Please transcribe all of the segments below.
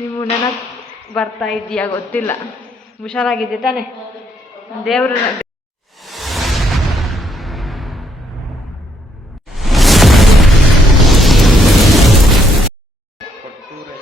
ನೀವು ನೆನಪು ಬರ್ತಾ ಇದೆಯಾ ಗೊತ್ತಿಲ್ಲ. ಹುಷಾರಾಗಿದೆ ತಾನೆ? ದೇವರು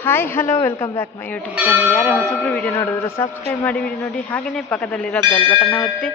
hi hello welcome back my YouTube channel. ಯಾರೇ ಹೊಸಬ್ರು ವಿಡಿಯೋ ನೋಡಿದ್ರು ಸಬ್ಸ್ಕ್ರೈಬ್ ಮಾಡಿ ವಿಡಿಯೋ ನೋಡಿ, ಹಾಗೆಯೇ ಪಕ್ಕದಲ್ಲಿರೋ ಬೆಲ್ ಬಟನ್ ಒತ್ತಿ.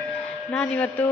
ನಾನಿವತ್ತು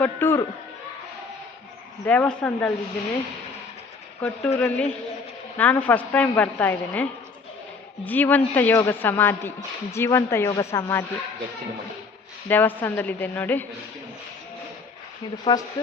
ಕೊಟ್ಟೂರು ದೇವಸ್ಥಾನದಲ್ಲಿದ್ದೀನಿ. ಕೊಟ್ಟೂರಲ್ಲಿ ನಾನು ಫಸ್ಟ್ ಟೈಮ್ ಬರ್ತಾ ಇದ್ದೀನಿ. ಜೀವಂತ ಯೋಗ ಸಮಾಧಿ ದೇವಸ್ಥಾನದಲ್ಲಿದೆ ನೋಡಿ. ಇದು ಫಸ್ಟ್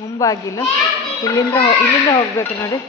ಮುಂಬಾಗಿಲು. ಇಲ್ಲಿಂದ ಹೋಗಬೇಕು ನೋಡಿ.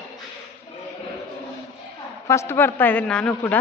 ಫಸ್ಟ್ ಬರ್ತಾ ಇದ್ದೀನಿ ನಾನು ಕೂಡ,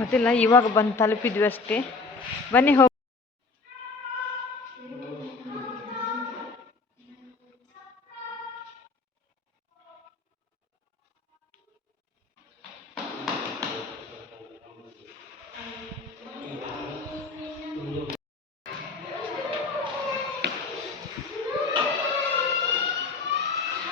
ಗೊತ್ತಿಲ್ಲ, ಇವಾಗ ಬಂದು ತಲುಪಿದ್ವಿ ಅಷ್ಟೇ. ಬನ್ನಿ ಹೋಗಿ.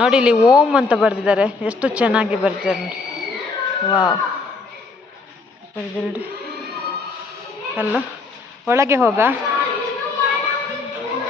ನೋಡಿ ಇಲ್ಲಿ ಓಂ ಅಂತ ಬರೆದಿದ್ದಾರೆ, ಎಷ್ಟು ಚೆನ್ನಾಗಿ ಬರ್ತಿದ್ದಾರೆ ನೋಡಿ. ವಾವ್, ಬರೆದಿದೆ ನೋಡಿ. ಅಲ್ಲ, ಒಳಗೆ ಹೋಗ.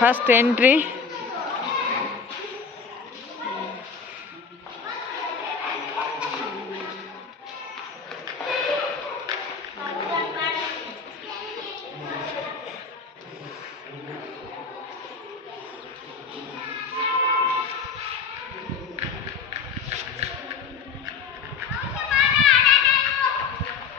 First entry.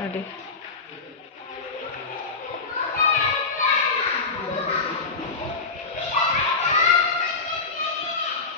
ನೋಡಿ,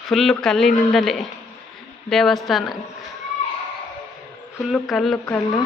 ಫುಲ್ಲು ಕಲ್ಲಿನಿಂದಲೇ ದೇವಸ್ಥಾನ, ಫುಲ್ಲು ಕಲ್ಲು.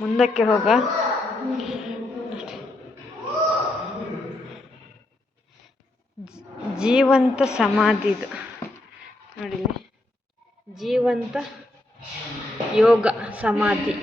ಮುಂದಕ್ಕೆ ಹೋಗ. ಜೀವಂತ ಸಮಾಧಿ ಇದು ನೋಡಿ. ಜೀವಂತ ಯೋಗ ಸಮಾಧಿ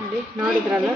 ನೋಡಿ, ನೋಡಿದ್ರಲ್ಲ.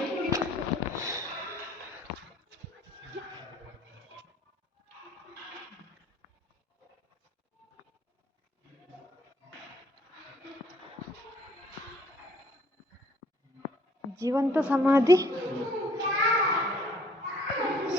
ಜೀವಂತ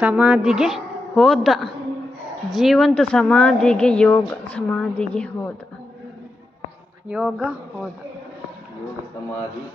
ಸಮಾಧಿಗೆ ಹೋದ. ಜೀವಂತ ಸಮಾಧಿಗೆ ಯೋಗ ಹೋದ. ಯೋಗ ಸಮಾಧಿ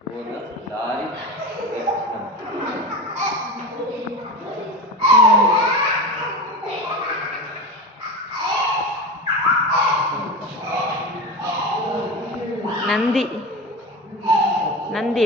ಹೋದ ದಾರಿ.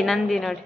ನಂದಿ ನೋಡಿ.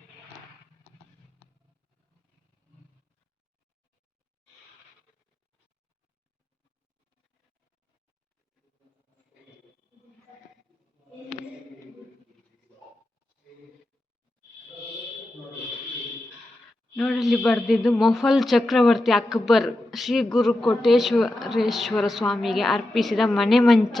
ನೋಡಿ ಇಲ್ಲಿ ಬರೆದಿದ್ದು ಮೊಘಲ್ ಚಕ್ರವರ್ತಿ ಅಕ್ಬರ್ ಶ್ರೀ ಗುರು ಕೋಟೇಶ್ವರೇಶ್ವರ ಸ್ವಾಮಿಗೆ ಅರ್ಪಿಸಿದ ಮನೆ ಮಂಚ.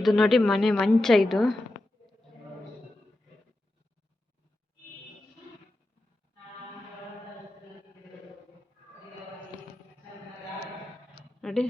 ಇದು ನೋಡಿ ಮನೆ ಮಂಚ. ಇದು ನೋಡಿ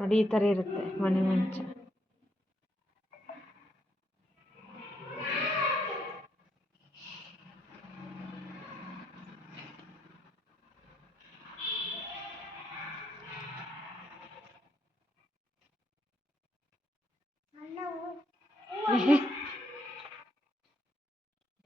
ನೋಡಿ ಈ ಥರ ಇರುತ್ತೆ ಮನೆ ಮಂಚ.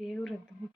ದೇವ್ರದ್ದು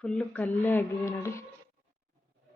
ಫುಲ್ಲು ಕಲ್ಲೇ ಆಗಿದೆ ನೋಡಿ,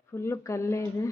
ಫುಲ್ಲು ಕಲ್ಲೇ ಇದೆ.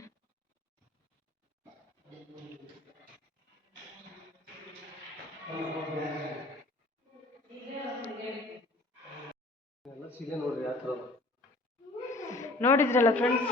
ನೋಡಿದ್ರಲ್ಲ ಫ್ರೆಂಡ್ಸ್,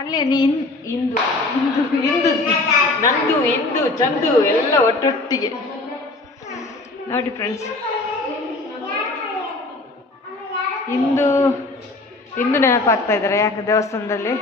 ಅಲ್ಲೇ ಇಂದು ಇಂದು ಇಂದು ನಂದು ಇಂದು ಚಂದು ಎಲ್ಲ ಒಟ್ಟೊಟ್ಟಿಗೆ ನೋಡಿ ಫ್ರೆಂಡ್ಸ್. ಇಂದು ನೆನಪಾಗ್ತಾ ಇದ್ದಾರೆ ಯಾಕೆ ದೇವಸ್ಥಾನದಲ್ಲಿ,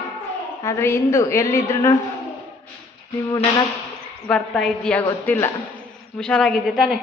ಆದರೆ ಇಂದು ಎಲ್ಲಿದ್ರೂ ನೀವು ನೆನಪು ಬರ್ತಾ ಇದೆಯಾ ಗೊತ್ತಿಲ್ಲ. ಹುಷಾರಾಗಿದ್ದೆ ತಾನೇ?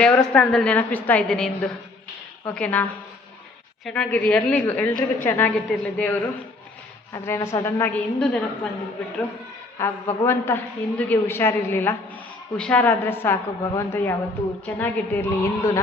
ದೇವರ ಸ್ಥಾನದಲ್ಲಿ ನೆನಪಿಸ್ತಾ ಇದ್ದೀನಿ ಇಂದು. ಓಕೆನಾ? ಚೆನ್ನಾಗಿರಿ, ಎಲ್ರಿಗೂ ಚೆನ್ನಾಗಿಟ್ಟಿರಲಿ ದೇವರು. ಆದರೆ ಏನೋ ಸಡನ್ನಾಗಿ ಇಂದು ನೆನಪು ಬಂದುಬಿಟ್ರು. ಆ ಭಗವಂತ ಇಂದುಗೆ ಹುಷಾರಿರಲಿಲ್ಲ. ಹುಷಾರಾದರೆ ಸಾಕು, ಭಗವಂತ ಯಾವತ್ತೂ ಚೆನ್ನಾಗಿಟ್ಟಿರಲಿ. ಇಂದುನ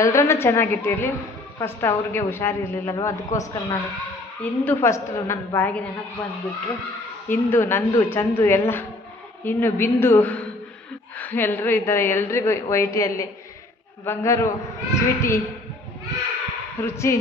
ಎಲ್ಲರನ್ನೂ ಚೆನ್ನಾಗಿಟ್ಟಿರಲಿ. ಫಸ್ಟ್ ಅವ್ರಿಗೆ ಹುಷಾರಿರಲಿಲ್ಲಲ್ವ, ಅದಕ್ಕೋಸ್ಕರ ನಾನು ಇಂದು ಫಸ್ಟ್ ನನ್ನ ಬಾಯಿಗೆ ನೆನಪು ಬಂದುಬಿಟ್ರು. ಇಂದು ನಂದು ಚಂದು ಎಲ್ಲ, ಇನ್ನು ಬಿಂದು ಎಲ್ಲರೂ ಇದ್ದಾರೆ. ಎಲ್ರಿಗೂ ವೈಟಿಯಲ್ಲಿ ಬಂಗಾರು, ಸ್ವೀಟಿ, ರುಚಿ,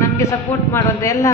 ನಮಗೆ ಸಪೋರ್ಟ್ ಮಾಡೋದು ಎಲ್ಲ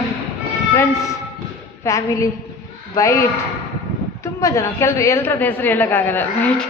ಫ್ರೆಂಡ್ಸ್, ಫ್ಯಾಮಿಲಿ, ಬೈಟ್, ತುಂಬ ಜನ, ಎಲ್ಲರ ಹೆಸರು ಹೇಳೋಕ್ಕಾಗಲ್ಲ. ಬೈಟ್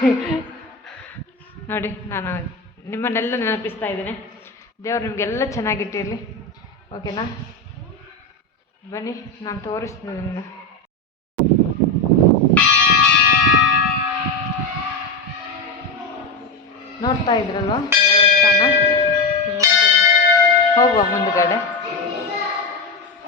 ನೋಡಿ, ನಾನು ನಿಮ್ಮನ್ನೆಲ್ಲ ನೆನಪಿಸ್ತಾ ಇದ್ದೇನೆ. ದೇವರು ನಿಮಗೆಲ್ಲ ಚೆನ್ನಾಗಿಟ್ಟಿರಲಿ. ಓಕೆನಾ? ಬನ್ನಿ, ನಾನು ತೋರಿಸ್ತೀನಿ ನಿಮ್ಮನ್ನ. ನೋಡ್ತಾ ಇದ್ರಲ್ವ ದೇವಸ್ಥಾನ? ಹೋಗುವ ಮುಂದುಗಡೆ.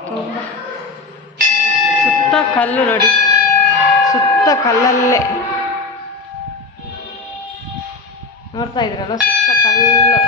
ತುಂಬ ಸುತ್ತ ಕಲ್ಲು ನೋಡಿ, ಸುತ್ತ ಕಲ್ಲಲ್ಲೇ ನೋಡ್ತಾ ಇದ್ರಲ್ವ, ಸುತ್ತ ಕಲ್ಲು.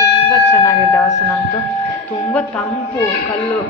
ತುಂಬ ಚೆನ್ನಾಗಿದೆ ದೇವಸ್ಥಾನ ಅಂತೂ, ತುಂಬ ತಂಪು ಕಲ್ಲು.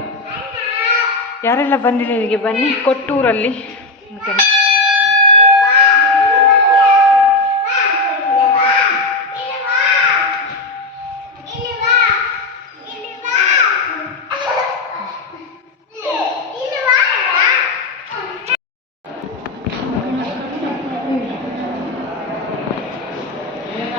ಯಾರೆಲ್ಲ ಬಂದಿದೆ ಇಲ್ಲಿಗೆ ಬನ್ನಿ, ಕೊಟ್ಟೂರಲ್ಲಿ. ಓಕೆನಾ?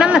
ನನ್ನ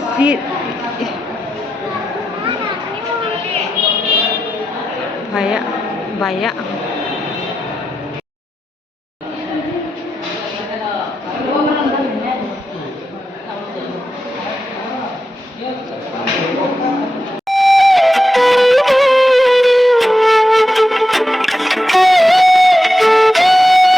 ಭಯ